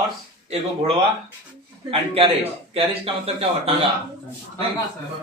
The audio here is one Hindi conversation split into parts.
हॉर्स, एगो घोड़वा एंड कैरेज। कैरेज का मतलब क्या हुआ? टांगा,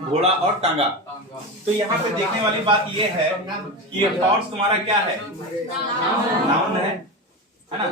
घोड़ा और टांगा। तो यहाँ पे देखने वाली बात ये है कि ये हॉर्स तुम्हारा क्या है? नाउन है ना?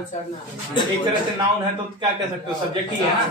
एक तरह से नाउन है तो क्या कह सकते हो? सब्जेक्ट ही है ना,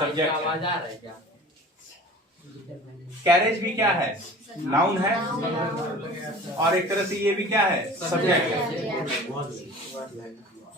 सब्जेक्ट। कैरेज भी क्या है? नाउन है, और एक तरह से ये भी क्या है? सब्जेक्ट है।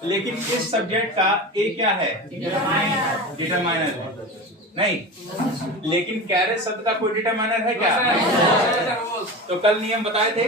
लेकिन इस सब्जेक्ट का ए क्या है? डिटरमाइनर है। नहीं, लेकिन कैरेज शब्द का कोई डिटरमाइनर है क्या? तो कल नियम बताए थे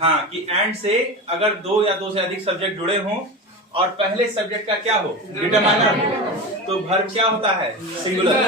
हाँ, कि एंड से अगर दो या दो से अधिक सब्जेक्ट जुड़े हों और पहले सब्जेक्ट का क्या हो? डिटरमाइनर हो, तो वर्ब क्या होता है? सिंगुलर।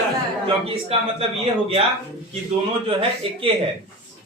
क्योंकि इसका मतलब ये हो गया कि दोनों जो है एक के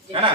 है ना?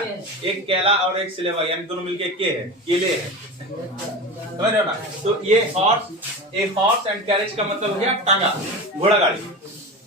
एक केला और एक सिलेवा, यानी दोनों मिलके एक के है, केले है, समझ रहे हो ना? तो ये हॉर्स एंड कैरेज का मतलब हो गया टांगा, घोड़ा गाड़ी।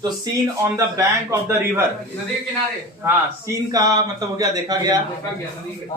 तो scene on the bank of the river, नदी के किनारे। हाँ, सीन का मतलब हो गया देखा गया,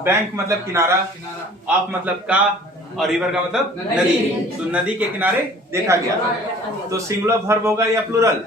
बैंक मतलब किनारा, ऑफ मतलब का, और रिवर का मतलब नदी। तो नदी के किनारे देखा गया। तो सिंगुलर वर्ब होगा या प्लूरल?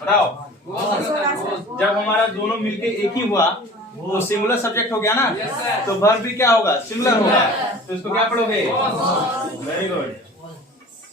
बताओ। जब हमारा दोनों मिलके एक ही हुआ तो सिंगुलर सब्जेक्ट हो गया ना, तो वर्ब भी क्या होगा? सिंगुलर होगा। तो इसको क्या पढ़ोगे? वेरी गुड,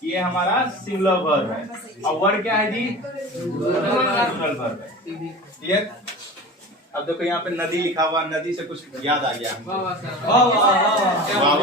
ये हमारा सिंगुलर वर्ब है। और वर्ब क्या है जी? प्लूरल वर्ब है। क्लियर? अब देखो यहाँ पे नदी लिखा हुआ, नदी से कुछ याद आ गया। वाह,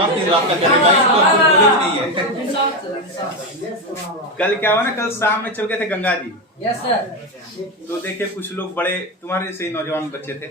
किस बात का करेगा? नहीं है। कल क्या हुआ ना, कल शाम में चल गए थे गंगा जी। Yes sir. तो देखिए कुछ लोग बड़े तुम्हारे जैसे नौजवान बच्चे थे,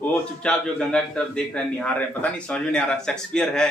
वो चुपचाप जो गंगा की तरफ देख रहे हैं, निहार रहे हैं, पता नहीं समझ में नहीं आ रहा शेक्सपियर है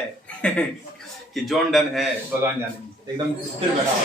कि जॉन डन है, भगवान जाने। एकदम स्थिर बैठा हुआ,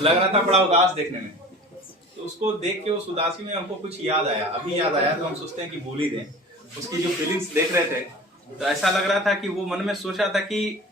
लग रहा था बड़ा उदास देखने में। तो उसको देख के उस उदासी में हमको कुछ याद आया, अभी याद आया, तो हम सोचते हैं कि भूल ही दें। उसकी जो फीलिंग्स देख रहे थे तो ऐसा लग रहा था कि वो मन में सोच रहा था कि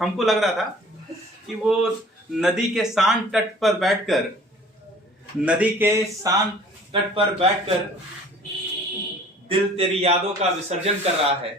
हमको लग रहा था कि वो नदी के शांत तट पर बैठकर, नदी के शांत तट पर बैठकर दिल तेरी यादों का विसर्जन कर रहा है।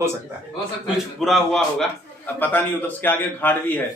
हो सकता है कुछ बुरा हुआ होगा, अब पता नहीं हो, तो उसके आगे घाट भी है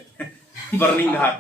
बर्निंग घाट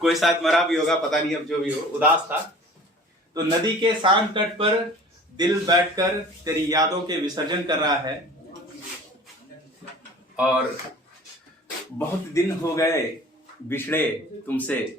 कोई शायद मरा भी होगा, पता नहीं, अब जो भी हो, उदास था। तो नदी के शांत तट पर दिल बैठकर तेरी यादों के विसर्जन कर रहा है, और बहुत दिन हो गए बिछड़े तुमसे,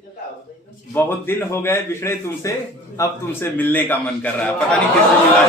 बहुत दिन हो गए बिछड़े तुमसे, अब तुमसे मिलने का मन कर रहा है। पता नहीं किससे मिलना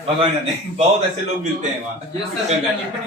भगवान जाने, बहुत ऐसे लोग मिलते हैं वहाँ गंगा जी पर।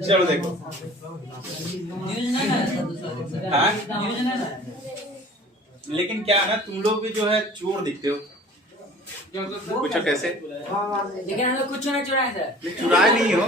चलो देखो, लेकिन क्या है ना, तुम लोग भी जो है चोर दिखते हो। पूछो कैसे? लेकिन हम लोग कुछ नहीं चुराए सर। चुराए नहीं हो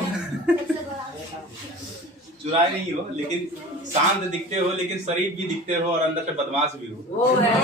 चुराए नहीं हो, लेकिन शांत दिखते हो, लेकिन शरीफ भी दिखते हो, और अंदर से बदमाश भी हो। वो है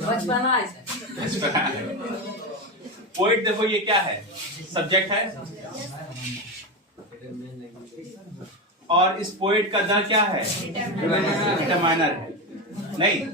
बचपना है सर। पोइट देखो, ये क्या है? सब्जेक्ट है, और इस पोइट का द क्या है? डिटरमाइनर है। नहीं,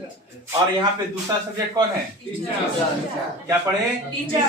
और यहाँ पे दूसरा सब्जेक्ट कौन है? क्या पढ़े? टीचर।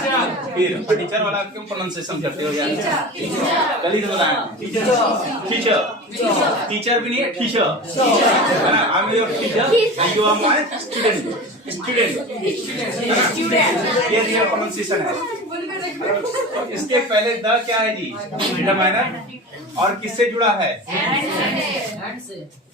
फिर टीचर वाला क्यों प्रोनाउंसिएशन करते हो यार? कल ही तो बताया, टीचर। टीचर भी नहीं है, टीचर है ना। I am your teacher, you are my student. ये रियल प्रोनाउंसिएशन है। इसके पहले द क्या है जी? डिटरमाइनर, और किससे जुड़ा है?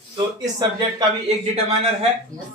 तो इस सब्जेक्ट का भी एक डिटरमाइनर है,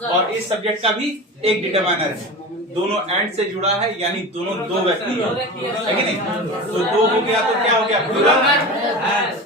और इस सब्जेक्ट का भी एक डिटरमाइनर है। दोनों एंड से जुड़ा है, यानी दोनों दो व्यक्ति है कि नहीं? तो दो हो गया तो क्या हो गया? प्लूरल।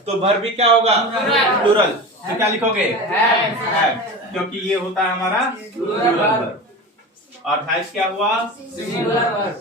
तो वर्ब भी क्या होगा? प्लूरल। तो क्या लिखोगे? हैव, क्योंकि ये होता है हमारा प्लूरल वर्ब। और हैज क्या हुआ? Singular verb.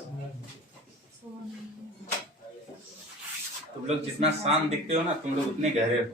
तुम लोग जितना शांत दिखते हो ना, तुम लोग उतने गहरे हो।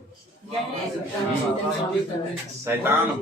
शैतान हो।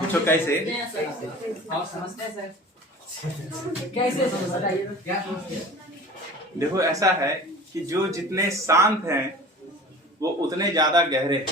पूछो कैसे? कैसे देखो ऐसा है कि जो जितने शांत हैं वो उतने ज्यादा गहरे हैं,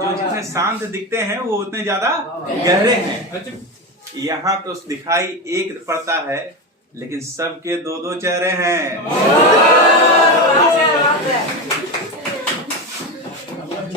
जो जितने शांत दिखते हैं वो उतने ज्यादा गहरे हैं। यहाँ तो दिखाई एक पड़ता है, लेकिन सबके दो दो चेहरे हैं।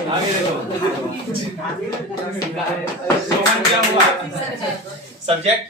आगे देखो, सोहन क्या हुआ? सब्जेक्ट।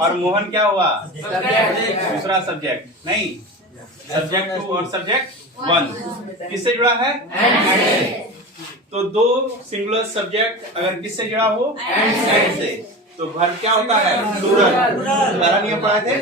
और मोहन क्या हुआ? दूसरा सब्जेक्ट। नहीं, सब्जेक्ट 2 और सब्जेक्ट 1 किससे जुड़ा है? तो दो सिंगुलर सब्जेक्ट अगर किससे जुड़ा हो? एंड से, तो वर्ब क्या होता है? प्लूरल। पहला नियम पढ़े थे,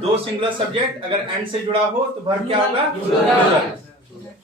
दो सिंगुलर सब्जेक्ट अगर एंड से जुड़ा हो तो वर्ब क्या होगा? प्लूरल।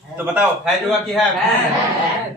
तो बताओ, है जुड़ा कि है?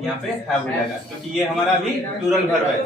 यहाँ पे है हो जाएगा, क्योंकि ये हमारा भी प्लूरल वर्ब है।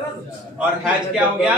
और हैज क्या हो गया?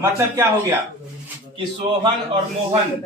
मतलब क्या हो गया कि सोहन और Mohan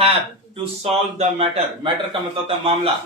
have to solve the matter. Matter का मतलब होता है मामला,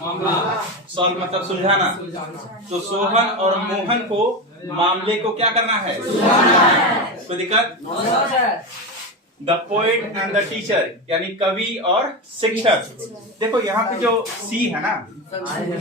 सॉल्व मतलब सुलझाना। तो सोहन और मोहन को मामले को क्या करना है? कोई दिक्कत? The poet and the teacher, यानी कवि और शिक्षक। देखो यहाँ पे जो सी है ना,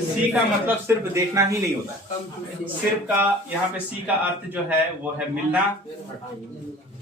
सी का मतलब सिर्फ देखना ही नहीं होता। सिर्फ का यहाँ पे सी का अर्थ जो है वो है मिलना,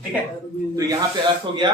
ठीक है। तो यहाँ पे अर्थ हो गया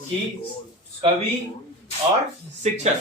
कि कवि और शिक्षक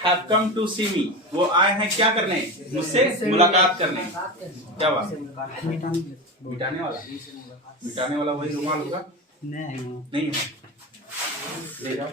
have come to see me, वो आए हैं क्या करने? मुझसे मुलाकात करने। क्या हुआ? मिटाने वाला? मिटाने वाला वही रुमाल होगा? नहीं है। ले जाओ।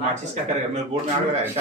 माचिस क्या करेगा? मेरे बोर्ड में आग लगाएगा।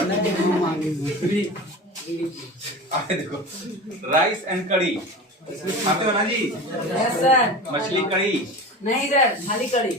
आगे देखो, राइस एंड कड़ी खाते हो ना जी? Yes sir. मछली कड़ी नहीं सर, खाली कड़ी।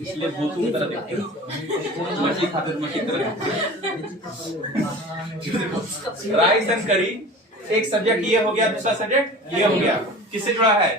इसलिए भूतों की तरह देखते हो, मछली खाते मछली तरह। राइस एंड करी, एक सब्जेक्ट ये हो गया, दूसरा सब्जेक्ट ये हो गया। किससे जुड़ा है?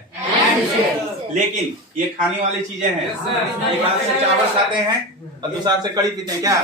लेकिन ये खाने वाली चीजें हैं। एक हाथ से चावल खाते हैं और दूसरे हाथ से कड़ी पीते हैं। क्या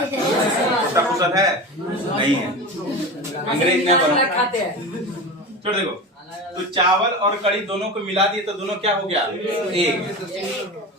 इसका फुर्सत है? नहीं है। अंग्रेज ने बना खाते हैं। छोड़ देखो, तो चावल और कड़ी दोनों को मिला दिए तो दोनों क्या हो गया? एक।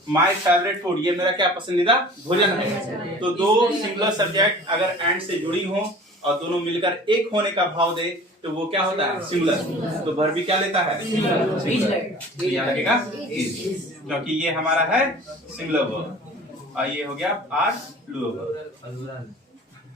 माय फेवरेट फूड, ये मेरा क्या पसंदीदा भोजन है। तो दो सिंगुलर सब्जेक्ट अगर एंड से जुड़ी हो और दोनों मिलकर एक होने का भाव दे तो वो क्या होता है? सिंगुलर। तो वर्ब भी क्या लेता है? सिंगुलर। याद रखेगा, क्योंकि ये हमारा है सिंगुलर वर्ब और ये हो गया आर प्लूरल।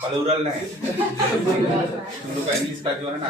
प्लूरल नहीं, तुम लोग का इंग्लिश का जो है ना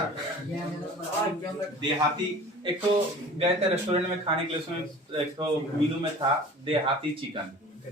देहाती। एक तो गए थे रेस्टोरेंट में खाने के लिए, उसमें एक तो मेनू में था देहाती चिकन।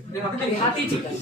देहाती चिकन।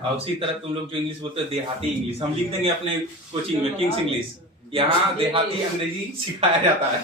और उसी तरह तुम लोग जो इंग्लिश बोलते हैं देहाती इंग्लिश, हम लिख देंगे अपने कोचिंग में किंग्स इंग्लिश। यहाँ देहाती अंग्रेजी सिखाया जाता है।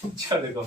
चलो देखो,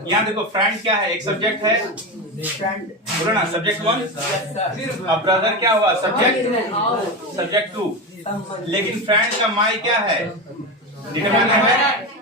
यहाँ देखो, फ्रेंड क्या है? एक सब्जेक्ट है, बोलो ना, सब्जेक्ट 1। अब ब्रदर क्या हुआ? सब्जेक्ट 2। लेकिन फ्रेंड का माई क्या है? डिटरमाइनर है।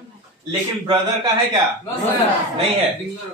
लेकिन ब्रदर का है क्या? नहीं है।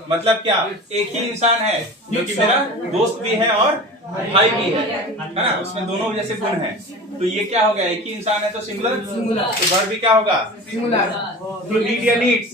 मतलब क्या? एक ही इंसान है जो कि मेरा दोस्त भी है और भाई भी है ना, उसमें दोनों जैसे गुण हैं। तो ये क्या हो गया? एक ही इंसान है तो सिंगुलर। तो वर्ब भी क्या होगा? सिंगुलर। तो नीड या नीड्स,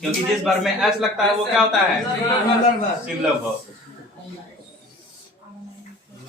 क्योंकि जिस वर्ब में एस लगता है वो क्या होता है? Singular verb.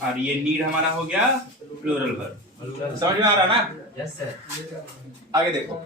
और ये नीड हमारा हो गया प्लूरल वर्ब। समझ में आ रहा ना? Yes sir. आगे देखो,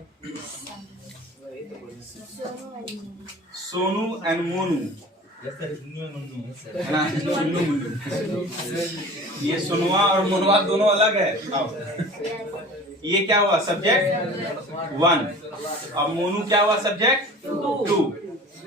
सोनू एंड मोनू है ना, सोनू मोनू। ये सोनुआ और मोनुआ दोनों अलग है। ये क्या हुआ? सब्जेक्ट 1 और मोनू क्या हुआ? सब्जेक्ट 2।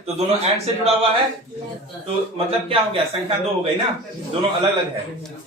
तो दोनों एंड से जुड़ा हुआ है, तो मतलब क्या हो गया? संख्या 2 हो गई ना, दोनों अलग अलग है।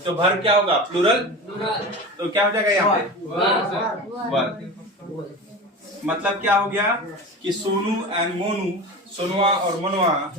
तो वर्ब क्या होगा? प्लूरल। तो क्या हो जाएगा यहाँ पे? वर्ब। मतलब क्या हो गया कि सोनू एंड मोनू, सोनुआ और मनुआ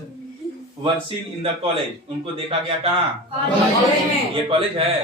were seen in the college. उनको देखा गया कहाँ? ये कॉलेज है।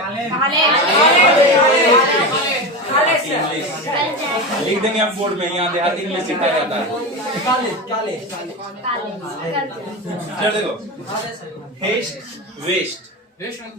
लिख देंगे आप बोर्ड में, यहाँ देहाती इंग्लिश सिखाया जाता है। चलो देखो, हेस्ट वेस्ट।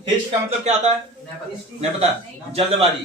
हेस्ट का मतलब क्या होता है? नहीं पता? जल्दबाजी,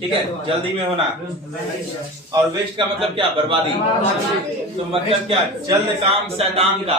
ठीक है, जल्दी में होना। और वेस्ट का मतलब क्या? बर्बादी। तो मतलब क्या? जल्द काम शैतान का।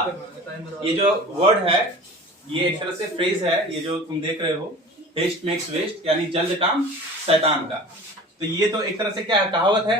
ये जो वर्ड है ये एक तरह से फ्रेज है, ये जो तुम देख रहे हो, हेस्ट मेक्स वेस्ट, यानी जल्द काम शैतान का। तो ये तो एक तरह से क्या है, कहावत है,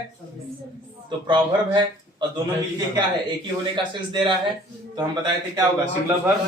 तो प्रॉवर्ब है, और दोनों मिलके क्या है, एक ही होने का सेंस दे रहा है। तो हम बताए थे क्या होगा, सिंगुलर वर्ब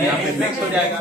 यहाँ पे मेक्स हो जाएगा।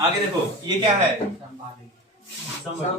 आगे देखो, ये क्या है, संबाड़ी,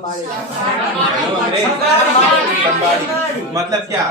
मतलब क्या,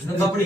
संपापड़ी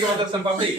का मतलब संपापड़ी।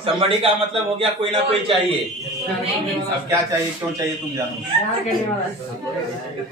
संबड़ी का मतलब हो गया कोई ना कोई चाहिए। अब क्या चाहिए, क्यों चाहिए, तुम जानो।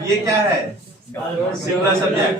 ये क्या है, सिंगुलर सब्जेक्ट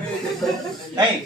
नहीं,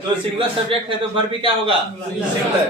तो सिंगुलर सब्जेक्ट है तो वर्ब भी क्या होगा, सिंगुलर।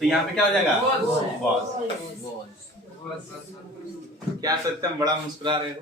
तो यहाँ पे क्या हो जाएगा, वॉज। क्या सत्यम बड़ा मुस्कुरा रहे हो,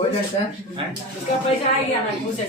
इसका पैसा आ गया ना, पूछे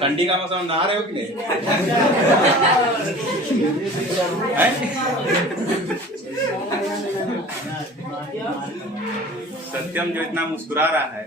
ठंडी का मौसम, नहा रहे हो कि नहीं? सत्यम जो इतना मुस्कुरा रहा है,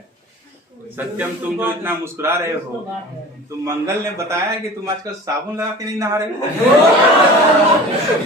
सत्यम तुम जो इतना मुस्कुरा रहे हो, तो मंगल ने बताया कि तुम आजकल साबुन लगा के नहीं नहा रहे हो।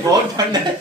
बहुत ठंड है।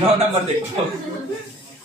नौ नंबर देखो,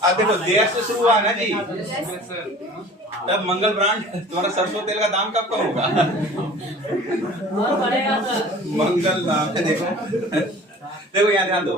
अब देखो देर से शुरू हुआ ना जी, तब मंगल ब्रांड तुम्हारा सरसों तेल का दाम कब कम होगा। मंगल नाम है, देखो देखो यहाँ ध्यान दो,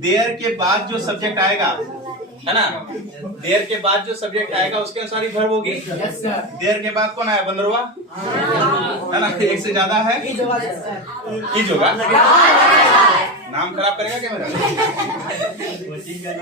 देयर के बाद जो सब्जेक्ट आएगा है ना, देयर के बाद जो सब्जेक्ट आएगा उसके अनुसार ही वर्ब होगी। देयर के बाद कौन आया, बंदरवा है ना, एक से ज्यादा है, ईज होगा, नाम खराब करेगा क्या मेरा।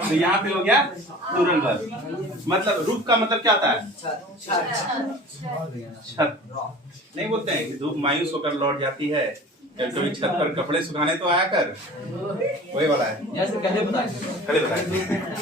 तो यहाँ पे हो गया प्लूरल वर्ब। मतलब रूप का मतलब क्या होता है, छत। नहीं बोलते हैं कि धूप मायूस होकर लौट जाती है, कभी छत पर कपड़े सुखाने तो आया कर, वही वाला है। कल बताए,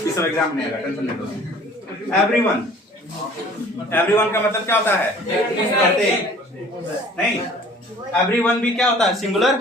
इस सब एग्जाम नहीं आएगा, टेंशन नहीं लो। एवरीवन, एवरीवन का मतलब क्या होता है, प्रत्येक। नहीं, एवरीवन भी क्या होता है, सिंगुलर,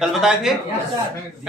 कल बताए थे।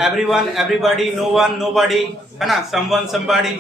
Everyone, everybody, no one, nobody, है ना, समवन, समबॉडी,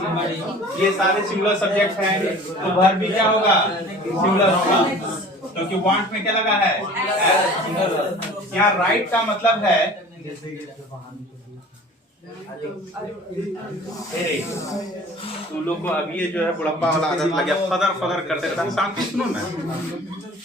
ये सारे सिंगुलर सब्जेक्ट हैं। तो वर्ब भी क्या होगा, सिंगुलर होगा, क्योंकि वांट में क्या लगा है, यहाँ राइट का मतलब है, तुम लोग को अब ये जो है बुढ़प्पा वाला आदत लग गया, फदर फदर करते रहता है। शांति सुनो ना,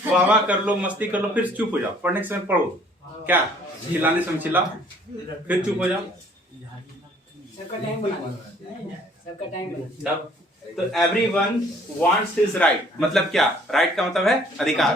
वाह कर लो, मस्ती कर लो, फिर चुप हो जाओ, पढ़ने के समय पढ़ो, क्या चिल्लाने समय चिल्लाओ, फिर चुप हो जाओ। तब तो everyone wants his right, मतलब क्या, राइट का मतलब है अधिकार।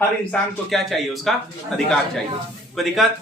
हर इंसान को क्या चाहिए, उसका अधिकार चाहिए। कोई दिक्कत,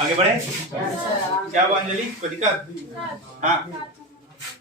आगे बढ़े, क्या हुआ अंजलि, कोई दिक्कत। हाँ,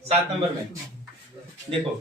7 नंबर में देखो,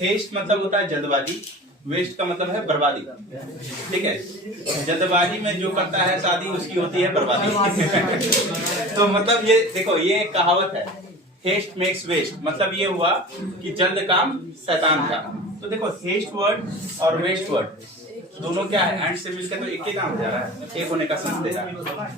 हेस्ट मतलब होता है जल्दबाजी, वेस्ट का मतलब है बर्बादी। ठीक है, जल्दबाजी में जो करता है शादी, उसकी होती है बर्बादी। तो मतलब ये देखो, ये एक कहावत है, हेस्ट मेक्स वेस्ट, मतलब ये हुआ कि जल्द काम शैतान का। तो देखो हेस्ट वर्ड और वेस्ट वर्ड दोनों क्या है, एंड से मिलकर तो एक ही काम दे रहा है, एक होने का सेंस दे रहा है।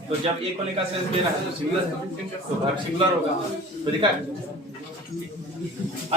तो जब एक होने का सेंस दे रहा है तो सिंगुलर, तो वर्ब सिंगुलर होगा। तो देखा,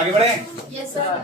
आगे बढ़े। Yes sir.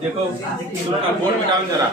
देखो सुनो ना, बोर्ड में डाउन जरा,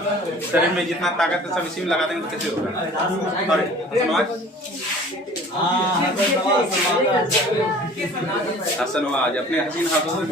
शरीर में जितना ताकत है सब इसी में लगा देंगे तो कैसे होगा। और हसन आज अपने हसीन हाथों से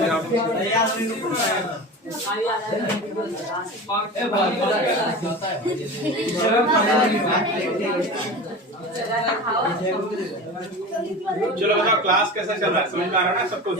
चलो बताओ क्लास कैसा चल रहा है, समझ में आ रहा है ना सबको?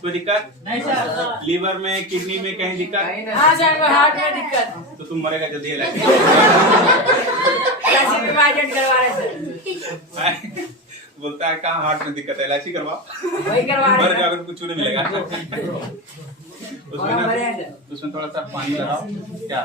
कोई दिक्कत नहीं सर? लीवर में, किडनी में कहीं दिक्कत? हाँ सर, हार्ट में दिक्कत। तो तुम मरेगा जल्दी एलआईसी करवा रहे सर। बोलता है कहाँ हार्ट में दिक्कत है, एलआईसी करवाओ, वही करवा रहे मर जाकर कुछ नहीं मिलेगा। उसमें ना, उसमें थोड़ा सा पानी लगाओ, क्या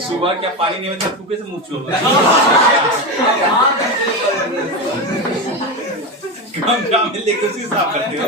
सुबह क्या पानी नहीं होता, फूके से मुँह छू काम लेके उसी साफ करते हो।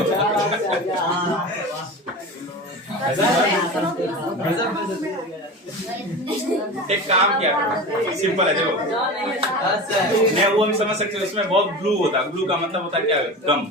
एक काम किया करो, सिंपल है देखो, मैं वो हम समझ सकते हो, उसमें बहुत ग्लू होता है। ग्लू का मतलब होता है क्या? गम।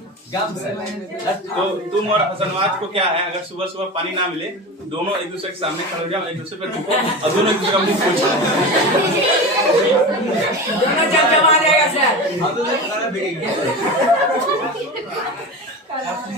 तो तुम और हसनवाज को क्या है, अगर सुबह सुबह पानी ना मिले, दोनों एक दूसरे के सामने खड़े हो जाओ, एक दूसरे पे थूको और दोनों एक दूसरे का मुंह पूछो। दोनों जमा जाएगा सर।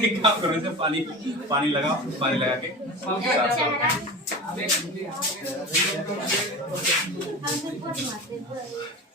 एक काम करो, इसे पानी लगाओ, पानी लगा के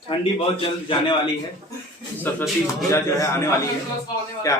ठंडी बहुत जल्द जाने वाली है, सरस्वती पूजा जो है आने वाली है। क्या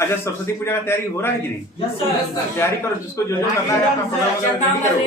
अच्छा सरस्वती पूजा का तैयारी हो रहा है कि नहीं? तैयारी करो, जिसको जो करना है अपना प्रोग्राम करो।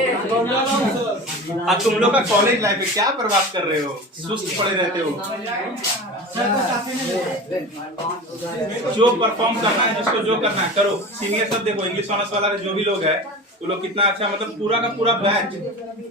अब तुम लोग का कॉलेज लाइफ है, क्या बर्बाद कर रहे हो? सुस्त पड़े रहते हो। जो परफॉर्म करना है, जिसको जो करना है करो। सीनियर सब देखो, इंग्लिश ऑनर्स वाला जो भी लोग है वो लोग कितना अच्छा, मतलब पूरा का पूरा बैच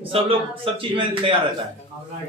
सब लोग सब चीज में तैयार रहता है।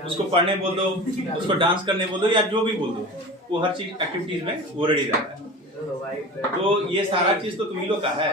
उसको पढ़ने बोल दो, उसको डांस करने बोल दो, या जो भी बोल दो, वो हर चीज एक्टिविटीज में वो रेडी रहता है। तो ये सारा चीज तो तुम्ही लोग का है।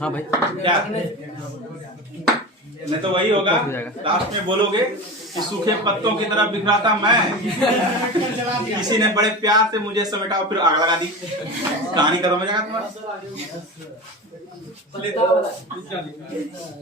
हाँ भाई, क्या नहीं तो वही होगा, लास्ट में बोलोगे कि सूखे पत्तों की तरह बिखरा था मैं, किसी ने बड़े प्यार से मुझे समेटा और फिर आग लगा दी, कहानी खत्म हो जाएगा तुम्हारा।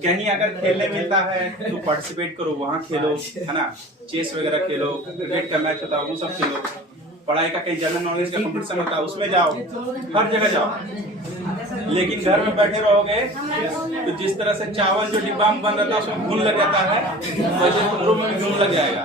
कहीं अगर खेलने मिलता है तो पार्टिसिपेट करो, वहाँ खेलो, है ना, चेस वगैरह खेलो, क्रिकेट का मैच होता है वो सब खेलो, पढ़ाई का कहीं जनरल नॉलेज का कंपटीशन होता है उसमें जाओ, हर जगह जाओ। लेकिन घर में बैठे रहोगे तो जिस तरह से चावल जो डिब्बा में बन रहता है उसमें घुन लग जाता है, वैसे तुम में भी घुन लग जाएगा।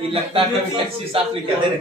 ये लगता है कभी टैक्सी साथ में क्या दे रहे।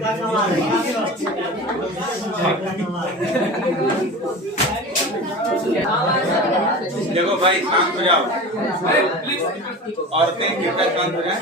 देखो भाई शांत हो जाओ, औरतें कृपया शांत हो जाए।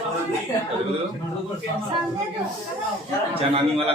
जनानी वाला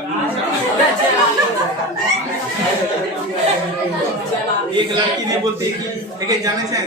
एक लड़की ने बोलती है कि जाने से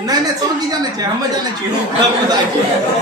नहीं तो की जाने चाहिए, हम जाने चाहिए,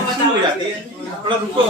शुरू हो जाती है। थोड़ा रुको,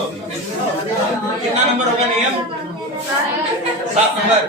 कितना नंबर होगा नियम? 7 नंबर।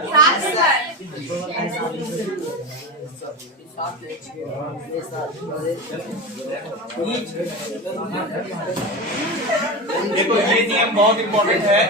देखो ये नियम बहुत इम्पोर्टेंट है,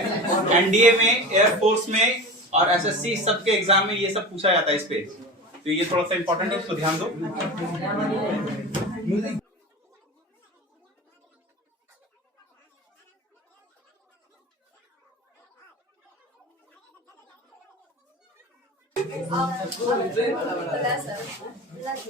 एनडीए में, एयरफोर्स में और एसएससी सबके एग्जाम में ये सब पूछा जाता है इस पे, तो ये थोड़ा सा इम्पोर्टेंट है, इसको ध्यान दो।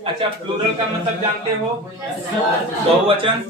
अच्छा, प्लूरल का मतलब जानते हो? बहुवचन।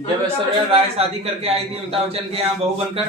जब ऐश्वर्या राय शादी करके आई थी अमिताभ बच्चन के यहाँ बहू बनकर।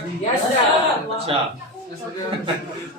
अच्छा,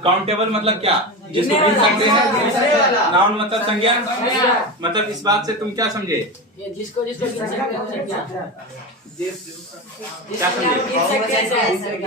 काउंटेबल मतलब क्या? जिसको गिन सकते हैं। नाउन मतलब संज्ञा। मतलब इस बात से तुम क्या समझे? जिसको गिन सकते हैं क्या समझे?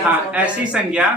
हाँ, ऐसी संज्ञा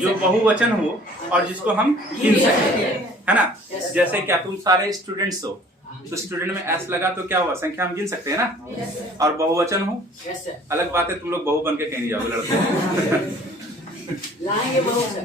जो बहुवचन हो और जिसको हम गिन सकते हैं, है ना। जैसे क्या तुम सारे स्टूडेंट्स हो तो स्टूडेंट में एस लगा तो क्या हुआ? संख्या हम गिन सकते हैं ना। और बहुवचन हो, अलग बात है, तुम लोग बहु बन के कहीं नहीं जाओगे लड़के। लाएंगे बहु से।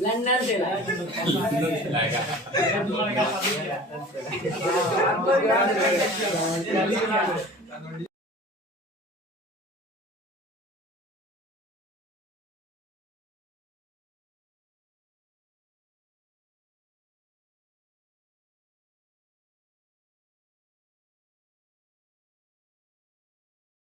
लंदन से लाएगा।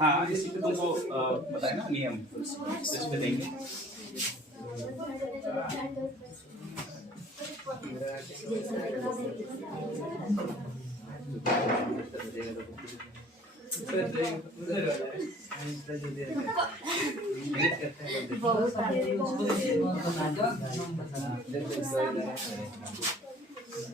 हाँ, इसी पे तुमको बताया ना नियम, इस पे देंगे।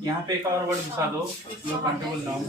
यहाँ पे एक और वर्ड घुसा दो, नो काउंटेबल नाउन।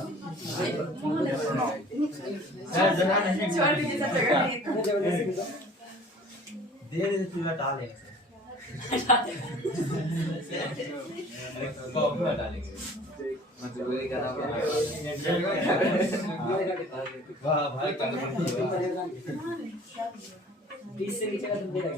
बीस से नीचे का तुम दे रहे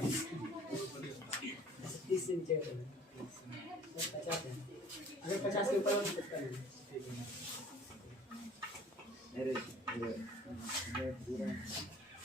30 से नीचे का 50 है। अगर 50 के ऊपर हो तो सकता है।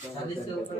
40 से ऊपर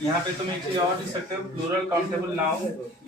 यहाँ पे तुम एक चीज और लिख सकते हो, प्लूरल काउंटेबल नाउन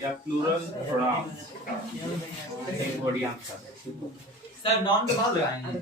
या प्लूरल प्रोनाउन। एक वर्ड यहाँ सर नॉन के बाद लगाएंगे,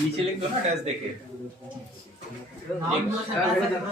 नीचे लिख दो ना डैश देके।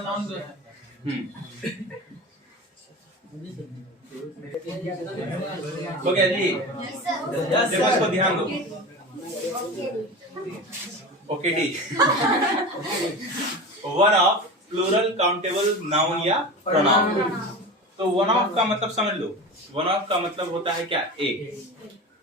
नाउन जो है हो गया जी। देखो इसको ध्यान दो। Okay D. One of plural countable noun या प्रोनाउन। तो वन ऑफ का मतलब समझ लो, वन ऑफ का मतलब होता है क्या, एक।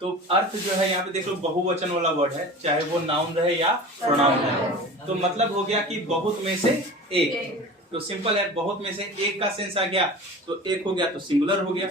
तो अर्थ जो है यहाँ पे देख लो बहुवचन वाला वर्ड है, चाहे वो नाउन रहे या प्रोनाउन रहे। तो मतलब हो गया कि बहुत में से एक। तो सिंपल है, बहुत में से एक का सेंस आ गया तो एक हो गया तो सिंगुलर हो गया,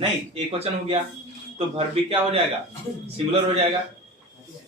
नहीं एक वचन हो गया तो वर्ब भी क्या हो जाएगा, सिंगुलर हो जाएगा।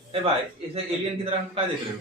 ए भाई इसे एलियन की तरह हम क्या देख रहे हो?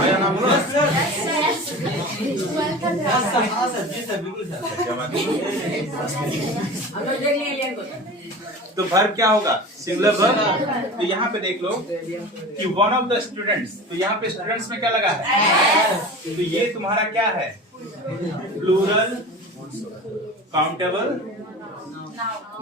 मेरा नाम बोलो। तो वर्ब क्या होगा, सिंगुलर वर्ब। तो यहाँ पे देख लो कि वन ऑफ द स्टूडेंट्स, तो यहाँ पे स्टूडेंट्स में क्या लगा है, तो ये तुम्हारा क्या है, प्लूरल काउंटेबल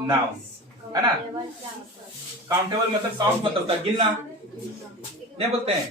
नाउन है ना। काउंटेबल मतलब काउंट मतलब होता है गिनना, नहीं बोलते हैं।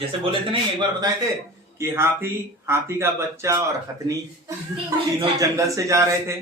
जैसे बोले थे नहीं, एक बार बताए थे कि हाथी का बच्चा और हथनी तीनों जंगल से जा रहे थे,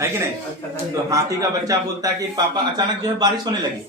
है कि नहीं। तो हाथी का बच्चा बोलता है कि पापा, अचानक जो है बारिश होने लगी,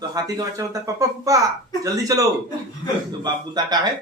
तो हाथी का बच्चा बोलता है पापा पापा जल्दी चलो। तो बाप बोलता क्या है,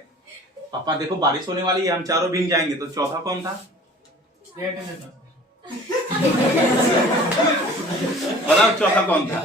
पापा देखो बारिश होने वाली है, हम चारों भीग जाएंगे। तो चौथा कौन था, बताओ चौथा कौन था।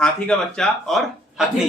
हाथी का बच्चा और हथनी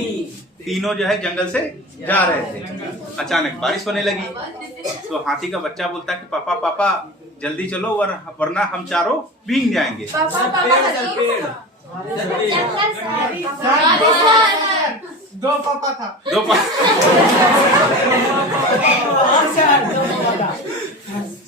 तीनों जो है जंगल से जा रहे थे, अचानक बारिश होने लगी। तो हाथी का बच्चा बोलता है कि पापा पापा जल्दी चलो वरना हम चारों भीग जाएंगे। दो पापा था, दो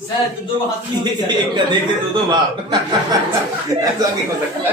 सर दो हाथी एक का देख के दो बाप ऐसा नहीं हो सकता।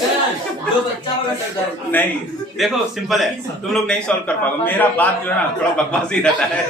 सर दो बच्चा होगा सर। नहीं देखो सिंपल है, तुम लोग नहीं सॉल्व कर पाओगे। मेरा बात जो है ना थोड़ा बकवासी रहता है।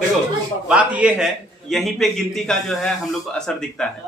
देखो बात ये है, यहीं पे गिनती का जो है हम लोग को असर दिखता है।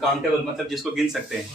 काउंटेबल मतलब जिसको गिन सकते हैं।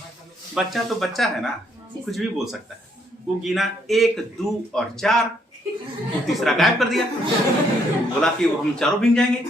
बच्चा तो बच्चा है ना, कुछ भी बोल सकता है। वो गिना 1 2 और 4, तो तीसरा गायब कर दिया, बोला कि हम चारों भीग जाएंगे।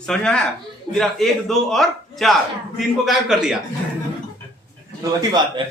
समझ में आया, गिरा 1 2 और 4, 3 को गायब कर दिया। तो वही बात है,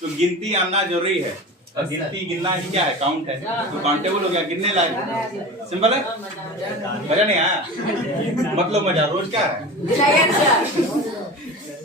तो गिनती आना जरूरी है। और गिनती गिनना ही क्या है, काउंट है। तो काउंटेबल हो गया, गिनने लायक। सिंपल है, मजा नहीं आया, मतलब मजा रोज क्या है।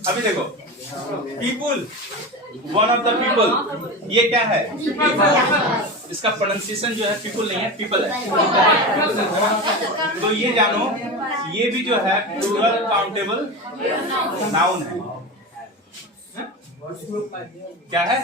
अभी देखो people, one of the people, ये क्या है, इसका प्रोनाउंसिएशन जो है पीपुल नहीं है, पीपल है। तो ये जानो, ये भी जो है प्लूरल काउंटेबल नाउन है। क्या है,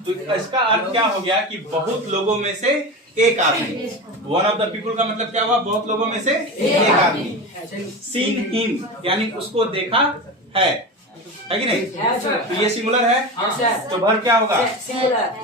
तो इसका अर्थ क्या हो गया कि बहुत लोगों में से एक आदमी। वन ऑफ द पीपुल का मतलब क्या हुआ, बहुत लोगों में से एक आदमी। सीन हिम यानी उसको देखा है कि नहीं। तो ये सिंगुलर है, तो वर्ब क्या होगा,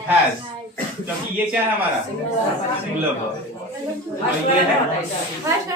हैज। क्योंकि ये क्या है हमारा सिंगुलर वर्ब। और ये है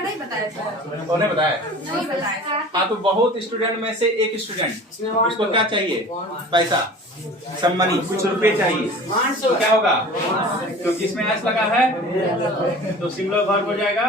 नहीं बताया था। उन्होंने बताया। नहीं बताया था। हाँ, तो बहुत स्टूडेंट में से एक स्टूडेंट उसको क्या चाहिए, पैसा, सम मनी, कुछ रुपए चाहिए, तो क्या होगा, क्योंकि इसमें एस लगा है तो सिंगुलर वर्ब हो जाएगा।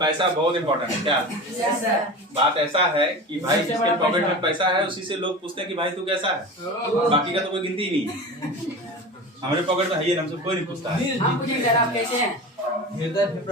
पैसा बहुत इंपॉर्टेंट है क्या। बात ऐसा है कि भाई जिसके पॉकेट में पैसा है उसी से लोग पूछते हैं कि भाई तू कैसा है, बाकी का तो कोई गिनती ही नहीं। हमारे पॉकेट में है ये, हमसे कोई नहीं पूछता है। हम पूछेंगे सर आप कैसे हैं?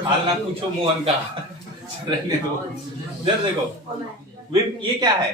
हाल ना पूछो मोहन का, रहने दो। इधर देखो, ये क्या है,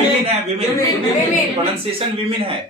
विमेन है, विमेन, प्रोनाउंसिएशन विमेन है।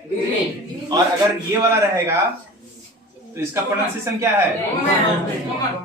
और अगर ये वाला रहेगा तो इसका प्रोनाउंसिएशन क्या है,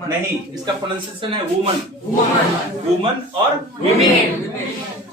नहीं, इसका प्रोनाउंसिएशन है वुमन, वुमन और विमेन।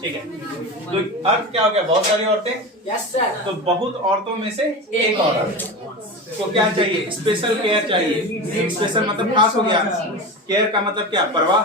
ठीक है, तो अर्थ क्या हो गया, बहुत सारी औरतें। Yes sir. तो बहुत औरतों में से एक औरत को क्या चाहिए, स्पेशल केयर चाहिए। स्पेशल मतलब खास हो गया, केयर का मतलब क्या, परवाह।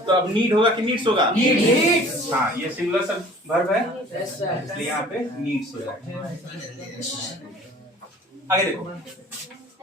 तो अब नीड होगा कि नीड्स होगा, नीड्स। हाँ, ये सिंगुलर सब वर्ब है, यस सर। इसलिए यहाँ पे नीड्स हो जाएगा। आगे देखो,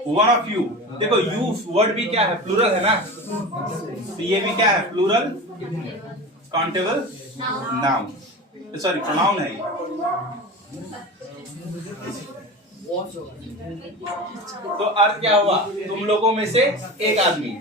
वन ऑफ यू, देखो यू वर्ड भी क्या है, प्लूरल है ना, तो ये भी क्या है, plural countable noun, sorry pronoun है ये। तो अर्थ क्या हुआ, तुम लोगों में से एक आदमी,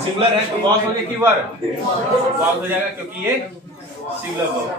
सिंगुलर है तो बॉस हो गया कि वर्ब, बॉस हो जाएगा क्योंकि ये सिंगुलर वर्ब।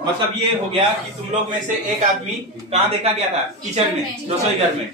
मतलब ये हो गया कि तुम लोग में से एक आदमी कहाँ देखा गया था, किचन में, रसोई घर में।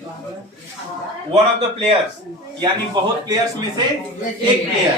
वन ऑफ द प्लेयर्स, यानी बहुत प्लेयर्स में से एक player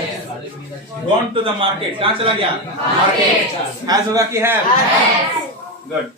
gone to the market, कहाँ चला गया, मार्केट। हैज होगा कि है, गुड।